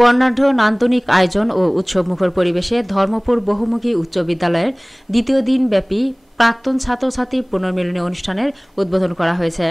বর্ণাঢ্য নান্দনিক আয়োজন ও উৎসবমুখর পরিবেশে ধর্মপুর বহুমুখী উচ্চ বিদ্যালয়ের দ্বিতীয় দিনব্যাপী প্রাক্তন ছাত্রছাত্রী পুনর্মিলনী অনুষ্ঠানের উদ্বোধন করা হয়েছে।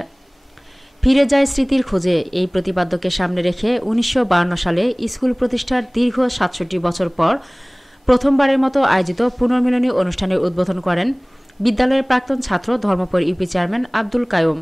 ফিরে যায় স্মৃতির খোঁজে এই প্রতিপাদ্যকে সামনে রেখে ১৯৫২ সালে স্কুল প্রতিষ্ঠার দীর্ঘ ৬৭ বছর পর প্রথমবারের মতো আয়োজিত পুনর্মিলনী অনুষ্ঠানের উদ্বোধন করেন বিদ্যালয়ের প্রাক্তন ছাত্র ধর্মপুর ইউপি চেয়ারম্যান আব্দুল কায়ুম।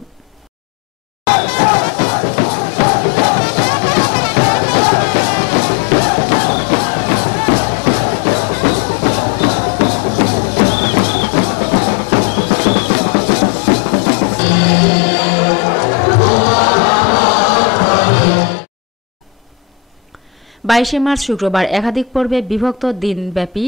বাইশে মার্চ শুক্রবার একাধিক পর্বে বিভক্ত দিনব্যাপী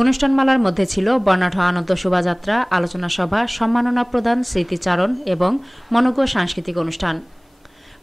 অনুষ্ঠানমালার মধ্যে ছিল বর্ণাঢ্য আনন্দ শোভাযাত্রা, আলোচনা সভা, সম্মাননা প্রদান, স্মৃতিচারণ এবং মনোজ্ঞ সাংস্কৃতিক অনুষ্ঠান।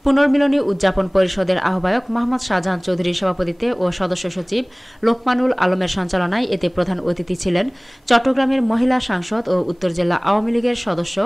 পুনর্মিলনী উদযাপন পরিষদের আহ্বায়ক মোহাম্মদ শাহজাহান চৌধুরীর সভাপতিত্বে ও সদস্য সচিব লোকমানুল আলমের সঞ্চালনায় এতে প্রধান অতিথি ছিলেন চট্টগ্রামের মহিলা সাংসদ ও উত্তর জেলা আওয়ামী লীগের সদস্য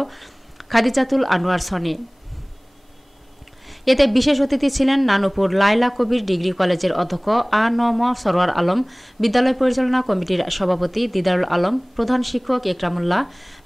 খাদিজাতুল আনোয়ার সনি। এতে বিশেষ অতিথি ছিলেন নানুপুর লায়লা কবির ডিগ্রি কলেজের অধ্যক্ষ আ.ন.ম সরোয়ার আলম, বিদ্যালয় পরিচালনা কমিটির সভাপতি দিদারুল আলম, প্রধান শিক্ষক একরামুল্লাহ,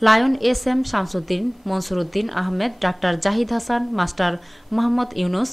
লায়ন এস.এম. শামসুদ্দিন, মনসুর উদ্দিন আহমেদ, ডাক্তার Zahid Hasan, master Mohammad Yunus,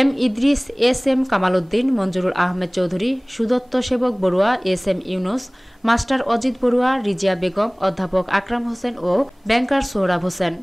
M Idris, S M. Kamal Uddin, Manzurul Ahmed Chowdhury, Sudatta Sebak Barua, S M. Yunus, master Ajit Barua, Rizia Begum, অধ্যাপক আকরাম হোসেন ও ব্যাংকার সোহরাব হোসেন।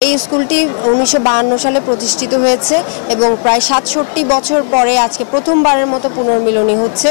এই স্কুলটি ১৯৫২ সালে প্রতিষ্ঠিত হয়েছে এবং প্রায় ৬৭ বছর পরে আজকে প্রথমবারের মতো পুনর্মিলনী হচ্ছে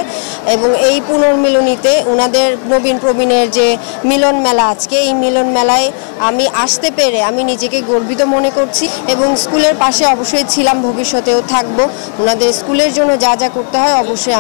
এবং এই পুনর্মিলনীতে ওনাদের নবীন প্রবীণের যে মিলন মেলা, আজকে এই মিলন মেলায় আমি আসতে পেরে আমি নিজেকে গর্বিত মনে করছি এবং স্কুলের পাশে অবশ্যই ছিলাম, ভবিষ্যতেও থাকব। ওনাদের স্কুলের জন্য যা যা করতে হয় অবশ্যই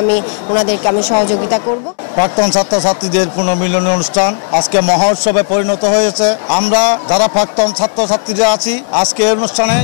ওনাদেরকে আমি সহযোগিতা করব। প্রাক্তন ছাত্রছাত্রীদের পুনর্মিলনী অনুষ্ঠান আজকে মহোৎসবে পরিণত হয়েছে। আমরা যারা প্রাক্তন ছাত্রছাত্রীরা আছি আজকে এই অনুষ্ঠানে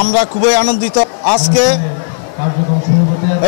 আমরা খুবই আনন্দিত। আজকে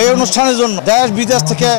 এই অনুষ্ঠানের জন্য দেশ বিদেশ থেকে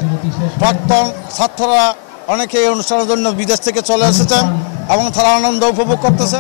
প্রাক্তন ছাত্ররা অনেকে এই অনুষ্ঠানের জন্য বিদেশ থেকে চলে এসেছেন এবং তারা আনন্দ উপভোগ করতেছে।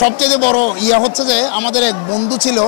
সবচেয়ে বড় হচ্ছে যে আমাদের এক বন্ধু ছিল,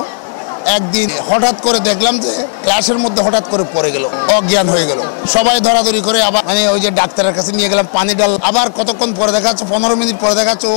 একদিন হঠাৎ করে দেখলাম যে ক্লাসের মধ্যে হঠাৎ করে পড়ে গেল, অজ্ঞান হয়ে গেল। সবাই ধরাধরি করে আবার ওই যে ডাক্তারের কাছে নিয়ে গেলাম, পানি ডাল, আবার কতক্ষণ পরে দেখা যাচ্ছে 15 মিনিট পরে দেখা যাচ্ছে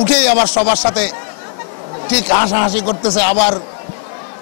উঠেই আবার সবার সাথে ঠিক হাসাহাসি করতেছে, আবার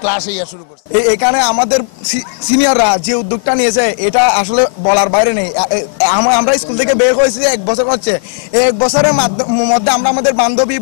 ক্লাসে শুরু করছে। এখানে আমাদের সিনিয়ররা যে উদ্যোগটা নিয়েছে এটা আসলে বলার বাইরে নেই। আমরা স্কুল থেকে বের হয়েছি 1 বছর হচ্ছে, এই 1 বছরের মধ্যে আমরা আমাদের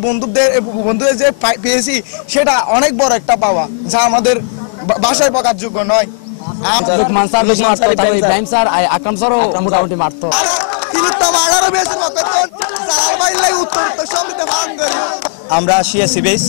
বন্ধুদের যে পেয়েছি সেটা অনেক বড় একটা পাওয়া, যা আমাদের ভাষায় প্রকাশ যোগ্য নয়। আমরা সিএসসি বেস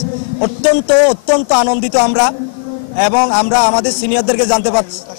অত্যন্ত আনন্দিত আমরা, এবং আমরা আমাদের সিনিয়রদেরকে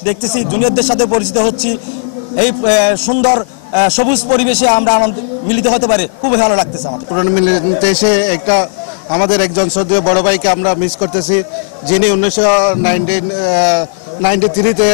দেখতেছি, জুনিয়রদের সাথে পরিচিত হচ্ছি। এই সুন্দর সবুজ পরিবেশে আমরা মিলিত হতে পারি, খুব ভালো লাগতেছে আমাদের। পুনর্মিলনীতে এসে আমাদের একজন শ্রদ্ধেয় বড় ভাইকে আমরা মিস করতেছি, যিনি 1993-তে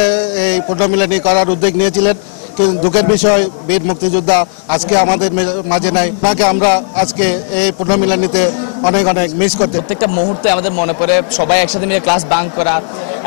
এই পুনর্মিলনী করার উদ্যোগ নিয়েছিলেন। কিন্তু দুঃখের বিষয় বীর মুক্তিযোদ্ধা আজকে আমাদের মাঝে নাই। তাকে আমরা আজকে এই পুনর্মিলনীতে অনেক মিস করতে। প্রত্যেকটা মুহূর্তে আমাদের মনে পড়ে সবাই একসাথে মিলে ক্লাস বাঙ্ক করা,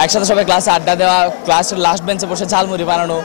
একসাথে সবাই ক্লাসে আড্ডা দেওয়া, ক্লাসের লাস্ট বেঞ্চে বসে ঝালমুড়ি বানানো,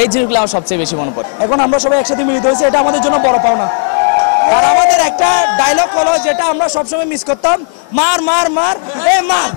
এই জিনিসগুলো আমার সবচেয়ে বেশি মনে পড়ে। এখন আমরা সবাই একসাথে মিলিত হয়েছি, এটা আমাদের জন্য বড় পাওনা। আর আমাদের একটা ডায়লগ হলো যেটা আমরা সবসময় মিস করতাম, মার মার মার এ মার।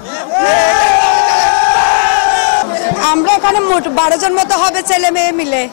আমরা এখানে মোট 12 জন মতো হবে ছেলে মেয়ে মিলে,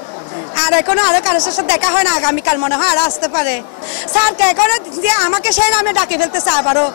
আর এখনো আরো কারোর সাথে দেখা হয় না। আগামীকাল মনে হয় আর আসতে পারে। স্যারকে এখনো যে আমাকে সেই নামে ডাকে ফেলতেছে, আবারও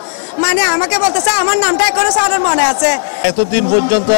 আমাকে বলতেছে আমার নামটা এখনো স্যারের মনে আছে। এতদিন পর্যন্ত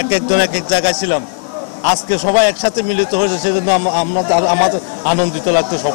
একজন এক জায়গায় ছিলাম, আজকে সবাই একসাথে মিলিত হয়েছে, সেজন্য আমাদের আনন্দিত লাগছে সব।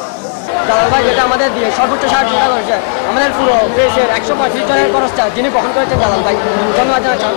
দালাল ভাই যেটা আমাদের দিয়ে সর্বোচ্চ সাহায্য করেছে, আমাদের পুরো দেশের 135 জনের খরচটা যিনি বহন করেছেন দালাল ভাই, ধন্যবাদ জানাচ্ছি।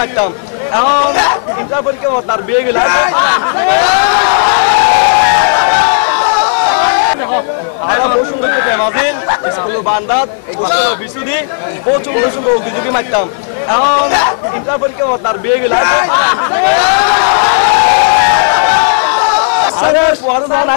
মারতাম এখন ইন্টার পরীক্ষা তার বিয়ে গেল, মারতাম এখন ইন্টার পরীক্ষা তার বিয়ে গেল।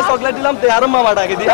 চকলেট দিলাম, তেহার মামা ডাকে দিয়ে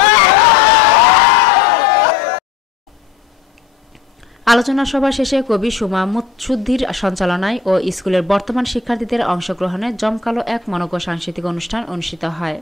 আলোচনা সভা শেষে কবি সুমা মুৎসুদ্দির সঞ্চালনায় ও স্কুলের বর্তমান শিক্ষার্থীদের অংশগ্রহণে জমকালো এক মনোজ্ঞ সাংস্কৃতিক অনুষ্ঠান অনুষ্ঠিত হয়।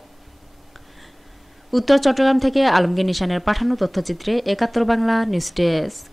উত্তর চট্টগ্রাম থেকে আলমগীর নিশানের পাঠানো তথ্যচিত্রে ৭১ বাংলা নিউজ ডেস্ক।